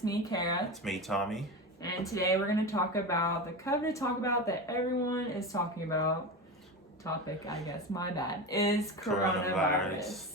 It's me, Kara. It's me, Tommy. And today we're going to talk about the coveted talk about that everyone is talking about. Topic, I guess, my bad, is coronavirus.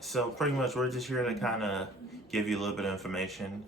So pretty much we're just here to kind of give you a little bit of information.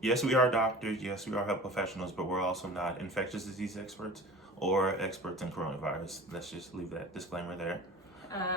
Yes, we are doctors. Yes, we are health professionals, but we're also not infectious disease experts or experts in coronavirus. Let's just leave that disclaimer there.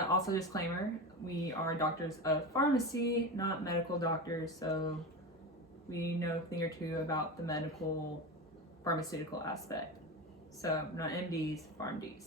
Also, disclaimer, we are doctors of pharmacy, not medical doctors, so we know a thing or two about the medical pharmaceutical aspect. So, not MDs, PharmDs.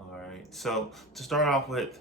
All right. So to start off with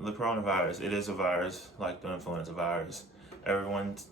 the coronavirus, it is a virus like the influenza virus. Everyone's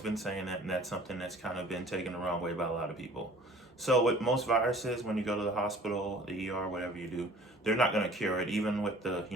been saying that, and that's something that's kind of been taken the wrong way by a lot of people. So with most viruses, when you go to the hospital, the ER, whatever you do, they're not going to cure it. Even with the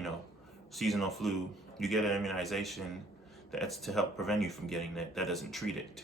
seasonal flu, you get an immunization that's to help prevent you from getting that. That doesn't treat it.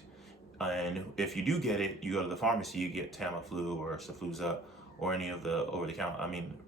And if you do get it, you go to the pharmacy, you get Tamiflu or Cefluza or any of the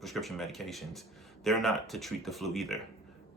prescription medications. They're not to treat the flu either.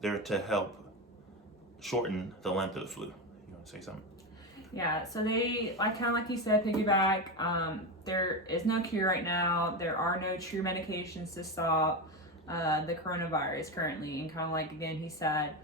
They're to help shorten the length of the flu. You want to say something? Yeah, so they, kind of like you said, piggyback. There is no cure right now. There are no true medications to stop the coronavirus currently. And kind of like, again, he said,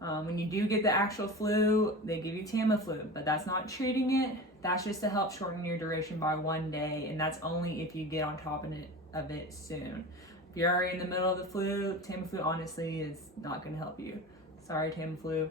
when you do get the actual flu, they give you Tamiflu, but that's not treating it. That's just to help shorten your duration by 1 day, and that's only if you get on top of it soon. If you're already in the middle of the flu, Tamiflu honestly is not going to help you. Sorry, Tamiflu,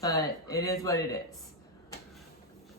but it is what it is.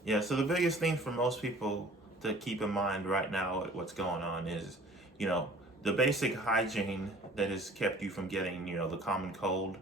Yeah, so the biggest thing for most people to keep in mind right now at what's going on is, the basic hygiene that has kept you from getting, the common cold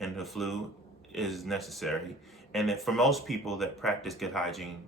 and the flu is necessary. And that for most people that practice good hygiene,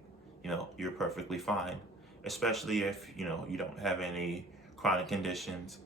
you're perfectly fine, especially if, you don't have any chronic conditions,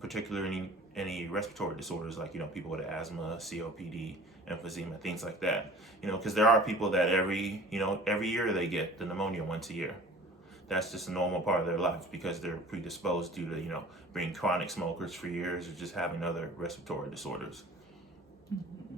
particularly any respiratory disorders like, people with asthma, COPD, emphysema, things like that. Because there are people that every year they get the pneumonia once a year. That's just a normal part of their life because they're predisposed due to, being chronic smokers for years or just having other respiratory disorders. Mm-hmm.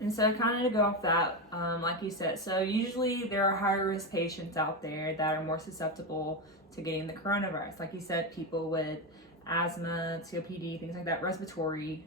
And so kind of to go off that, like you said, so usually there are higher risk patients out there that are more susceptible to getting the coronavirus. Like you said, people with asthma, COPD, things like that, respiratory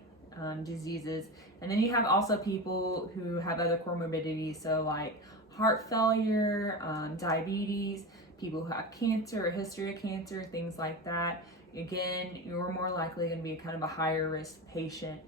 diseases. And then you have also people who have other comorbidities, so like heart failure, diabetes, people who have cancer or history of cancer, things like that. Again, you're more likely going to be kind of a higher risk patient.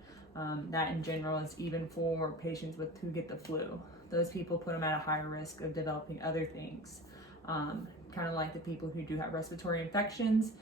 That in general is even for patients who get the flu. Those people put them at a higher risk of developing other things. Kind of like the people who do have respiratory infections,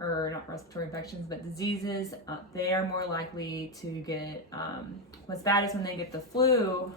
or not respiratory infections, but diseases, they are more likely to get, what's bad is when they get the flu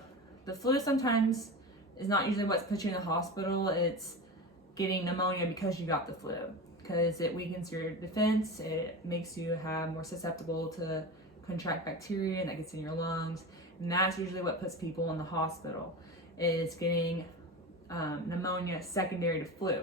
sometimes is not usually what's put you in the hospital, it's getting pneumonia because you got the flu. Because it weakens your defense, it makes you have more susceptible to contract bacteria and that gets in your lungs, and that's usually what puts people in the hospital, is getting pneumonia secondary to flu.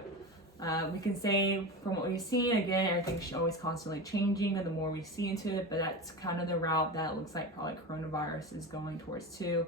We can say from what we've seen, again, everything's always constantly changing and the more we see into it, but that's kind of the route that looks like probably coronavirus is going towards too.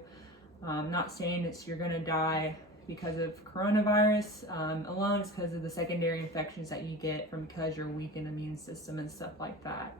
Not saying that you're going to die because of coronavirus alone, it's because of the secondary infections that you get from because you're weak in the immune system and stuff like that.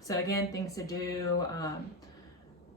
So again, things to do,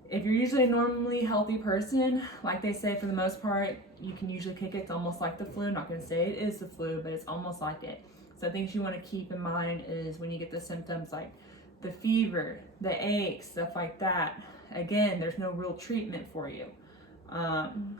if you're usually a normally healthy person, like they say for the most part, you can usually kick it. It's almost like the flu. I'm not going to say it is the flu, but it's almost like it. So things you want to keep in mind is when you get the symptoms like the fever, the aches, stuff like that, again, there's no real treatment for you.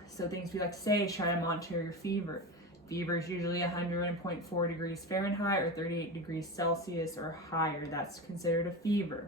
So things we like to say is try to monitor your fever. Fever is usually 100.4 degrees Fahrenheit or 38 degrees Celsius or higher. That's considered a fever.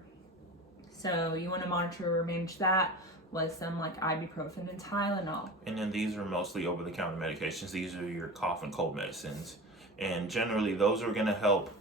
So you want to monitor or manage that with some like ibuprofen and Tylenol. And then these are mostly over-the-counter medications. These are your cough and cold medicines. And generally those are going to help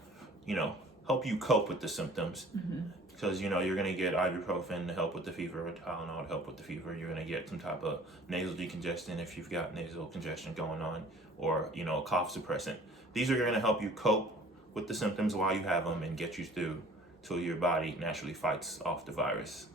you cope with the symptoms. Mm-hmm. Because, you're going to get ibuprofen to help with the fever or Tylenol to help with the fever. You're going to get some type of nasal decongestant if you've got nasal congestion going on, or, a cough suppressant. These are going to help you cope with the symptoms while you have them and get you through till your body naturally fights off the virus.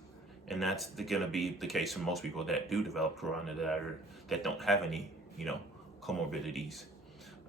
And that's going to be the case for most people that do develop corona that don't have any, comorbidities.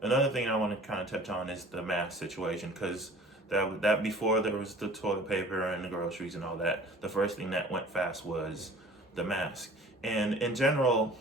Another thing I want to kind of touch on is the mask situation, because that before there was the toilet paper and the groceries and all that, the first thing that went fast was the mask. And in general,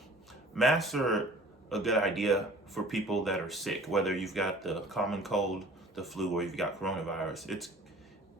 masks are a good idea for people that are sick, whether you've got the common cold, the flu, or you've got coronavirus. It's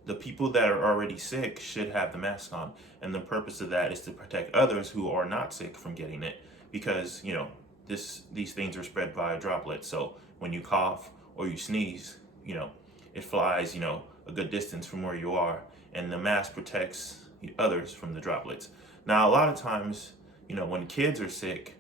the people that are already sick should have the mask on, and the purpose of that is to protect others who are not sick from getting it, because these things are spread by droplets. So when you cough or you sneeze, it flies a good distance from where you are, and the mask protects others from the droplets. Now, a lot of times, when kids are sick,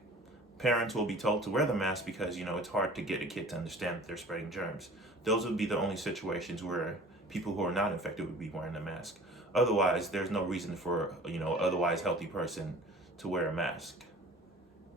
parents will be told to wear the mask because it's hard to get a kid to understand that they're spreading germs. Those would be the only situations where people who are not infected would be wearing a mask. Otherwise, there's no reason for otherwise healthy person to wear a mask.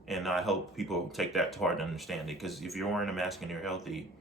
And I hope people take that to heart and understand it, because if you're wearing a mask and you're healthy,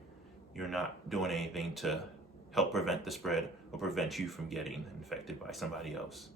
you're not doing anything to help prevent the spread or prevent you from getting infected by somebody else.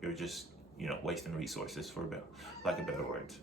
You're just wasting resources, for lack of better words.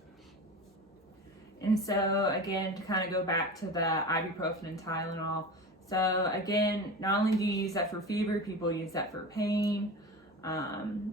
And so again, to kind of go back to the ibuprofen and Tylenol. So again, not only do you use that for fever, people use that for pain,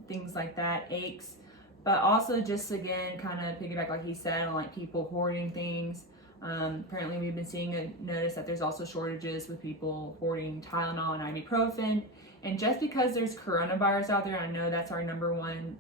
things like that, aches, but also just again, kind of piggyback like he said on like people hoarding things. Apparently we've been seeing a notice that there's also shortages with people hoarding Tylenol and ibuprofen. And just because there's coronavirus out there, I know that's our number one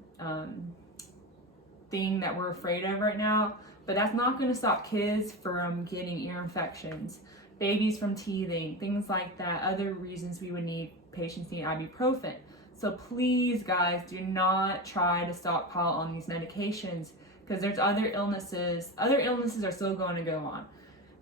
thing that we're afraid of right now, but that's not going to stop kids from getting ear infections, babies from teething, things like that, other reasons we would need patients need ibuprofen. So please, guys, do not try to stockpile on these medications, because there's other illnesses. Other illnesses are still going to go on.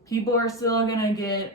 People are still going to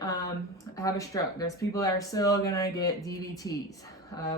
have a stroke. There's people that are still going to get DVTs,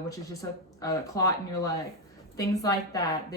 which is just a clot in your leg. Things like that.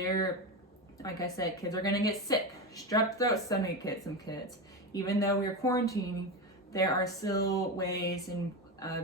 Like I said, kids are going to get sick. Strep throat's going to get some kids. Even though we're quarantining, there are still ways and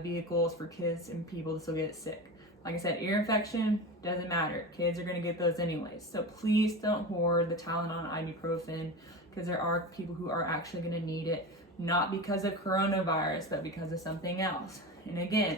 vehicles for kids and people to still get sick. Like I said, ear infection, doesn't matter. Kids are going to get those anyways. So please don't hoard the Tylenol and ibuprofen, because there are people who are actually going to need it, not because of coronavirus, but because of something else. And again,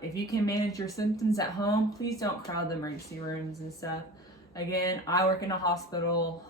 if you can manage your symptoms at home, please don't crowd the emergency rooms and stuff. Again, I work in a hospital,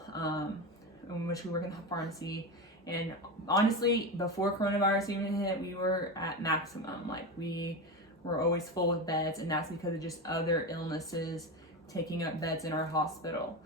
in which we work in the pharmacy. And honestly, before coronavirus even hit, we were at maximum. Like we were always full with beds, and that's because of just other illnesses taking up beds in our hospital,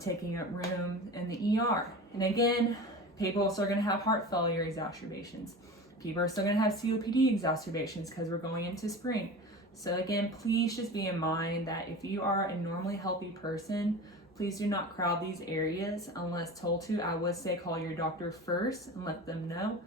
taking up room in the ER. And again, people are still going to have heart failure exacerbations. People are still going to have COPD exacerbations because we're going into spring. So again, please just be in mind that if you are a normally healthy person, please do not crowd these areas unless told to. I would say call your doctor first and let them know.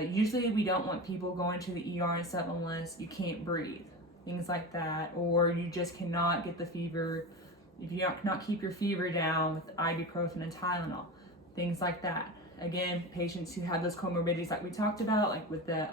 Usually we don't want people going to the ER and stuff unless you can't breathe, things like that, or you just cannot get the fever, if you cannot keep your fever down with ibuprofen and Tylenol, things like that. Again, patients who have those comorbidities like we talked about, like with the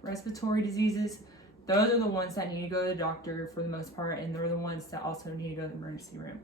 respiratory diseases, those are the ones that need to go to the doctor for the most part, and they're the ones that also need to go to the emergency room.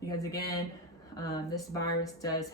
Because again, this virus does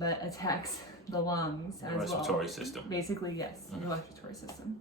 attacks the lungs as well. The respiratory system. Basically, yes, the respiratory system.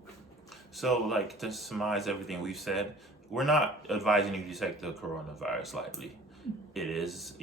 So, like, to surmise everything we've said, we're not advising you to take the coronavirus lightly. It is,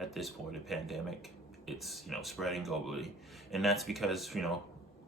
at this point, a pandemic. It's, spreading globally. And that's because,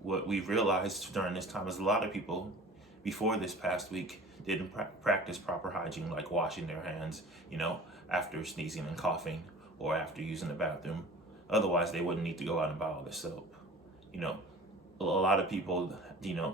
what we've realized during this time is a lot of people, before this past week, didn't practice proper hygiene, like washing their hands, after sneezing and coughing or after using the bathroom. Otherwise, they wouldn't need to go out and buy all this soap. A lot of people,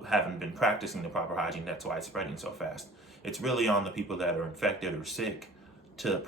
haven't been practicing the proper hygiene. That's why it's spreading so fast. It's really on the people that are infected or sick to,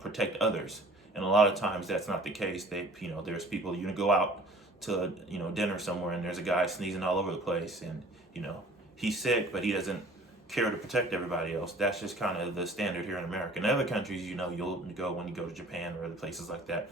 protect others. And a lot of times that's not the case. There's people, go out to, dinner somewhere and there's a guy sneezing all over the place and, he's sick, but he doesn't care to protect everybody else. That's just kind of the standard here in America. In other countries, you'll go when you go to Japan or other places like that,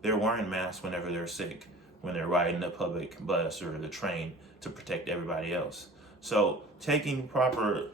they're wearing masks whenever they're sick, when they're riding the public bus or the train to protect everybody else. So taking proper,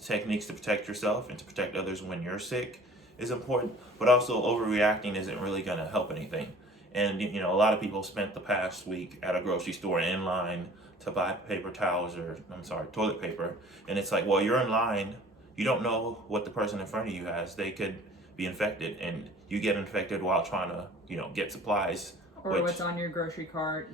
techniques to protect yourself and to protect others when you're sick is important, but also overreacting isn't really going to help anything. And you know, a lot of people spent the past week at a grocery store in line to buy paper towels, or I'm sorry, toilet paper, and it's like, well, you're in line, you don't know what the person in front of you has. They could be infected, and you get infected while trying to, you know, get supplies. Or what's on your grocery cart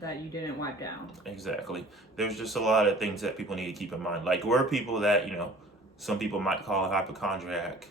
that you didn't wipe down. Exactly. There's just a lot of things that people need to keep in mind. Like, we're people that, you know, some people might call a hypochondriac.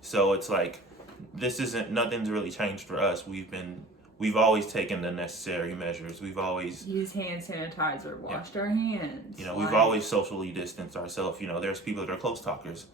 So it's like, nothing's really changed for us. We've always taken the necessary measures. We've always used hand sanitizer, washed our hands. You know, we've always socially distanced ourselves. You know, there's people that are close talkers.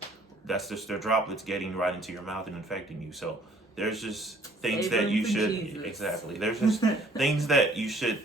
That's just their droplets getting right into your mouth and infecting you. So there's just things that you should exactly. There's just things that you should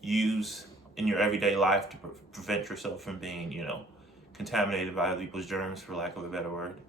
use in your everyday life to prevent yourself from being, you know, contaminated by other people's germs, for lack of a better word,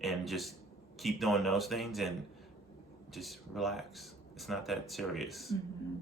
and just keep doing those things and just relax. It's not that serious. Mm-hmm.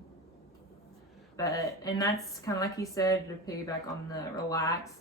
And that's kind of like you said, to piggyback on the relax.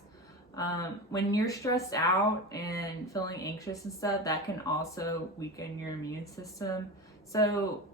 When you're stressed out and feeling anxious and stuff, that can also weaken your immune system. So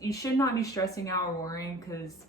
you should not be stressing out or worrying, because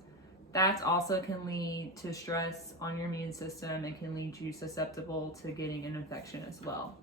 that also can lead to stress on your immune system and can lead you susceptible to getting an infection as well.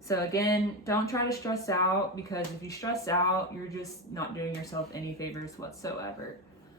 So again, don't try to stress out, because if you stress out, you're just not doing yourself any favors whatsoever.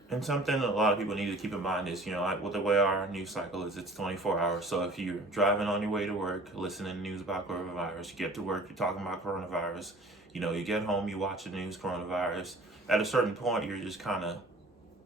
And something that a lot of people need to keep in mind is, you know, like, with the way our news cycle is, it's 24 hours. So if you're driving on your way to work, listening to news about coronavirus, you get to work, you're talking about coronavirus, you know, you get home, you watch the news, coronavirus. At a certain point, you're just kind of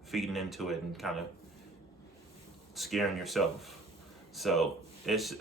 feeding into it and kind of scaring yourself. So it's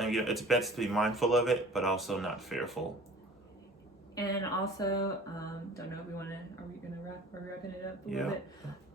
best to be mindful of it, but also not fearful. And also, don't know if are we wrapping it up a little bit?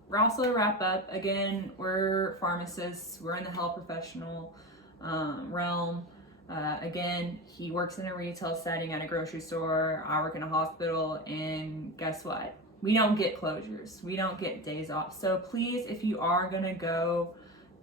We're also wrap up. Again, we're pharmacists. We're in the health professional realm. Again, he works in a retail setting at a grocery store. I work in a hospital, and guess what? We don't get closures. We don't get days off. So please, if you are gonna go,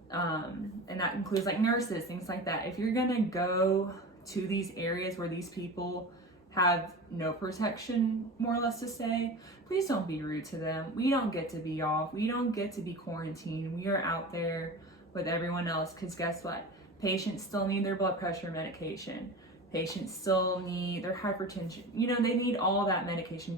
and that includes like nurses, things like that. If you're gonna go to these areas where these people have no protection, more or less to say, please don't be rude to them. We don't get to be off. We don't get to be quarantined. We are out there with everyone else, because guess what? Patients still need their blood pressure medication. Patients still need their hypertension. You know, they need all that medication.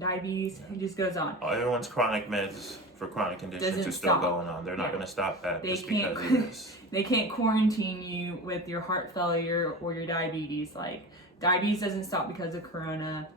Diabetes, it just goes on. Everyone's chronic meds for chronic conditions are still going on. They're not going to stop that just because of this. They can't quarantine you with your heart failure or your diabetes. Like, diabetes doesn't stop because of corona,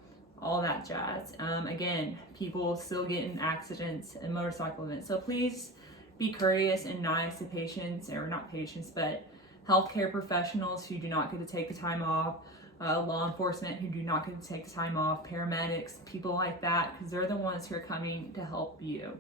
all that jazz. Again, people still get in accidents and motorcycle events. So please be courteous and nice to patients, or not patients, but healthcare professionals who do not get to take the time off, law enforcement who do not get to take the time off, paramedics, people like that, because they're the ones who are coming to help you.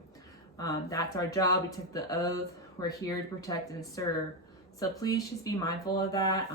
That's our job. We took the oath. We're here to protect and serve. So please just be mindful of that.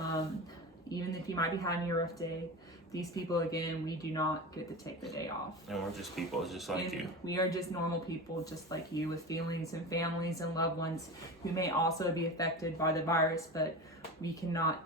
Even if you might be having a rough day, these people, again, we do not get to take the day off. And we're just people just like you. We are just normal people just like you, with feelings and families and loved ones who may also be affected by the virus, but we cannot,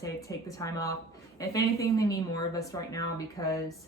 take the time off. If anything, they need more of us right now because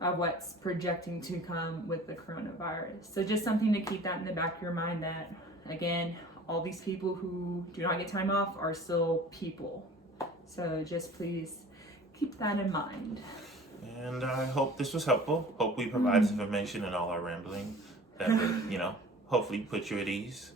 of what's projecting to come with the coronavirus. So just something to keep that in the back of your mind, that, again, all these people who do not get time off are still people. So just please keep that in mind. And I hope this was helpful. Hope we provided some information in all our rambling that would, hopefully put you at ease.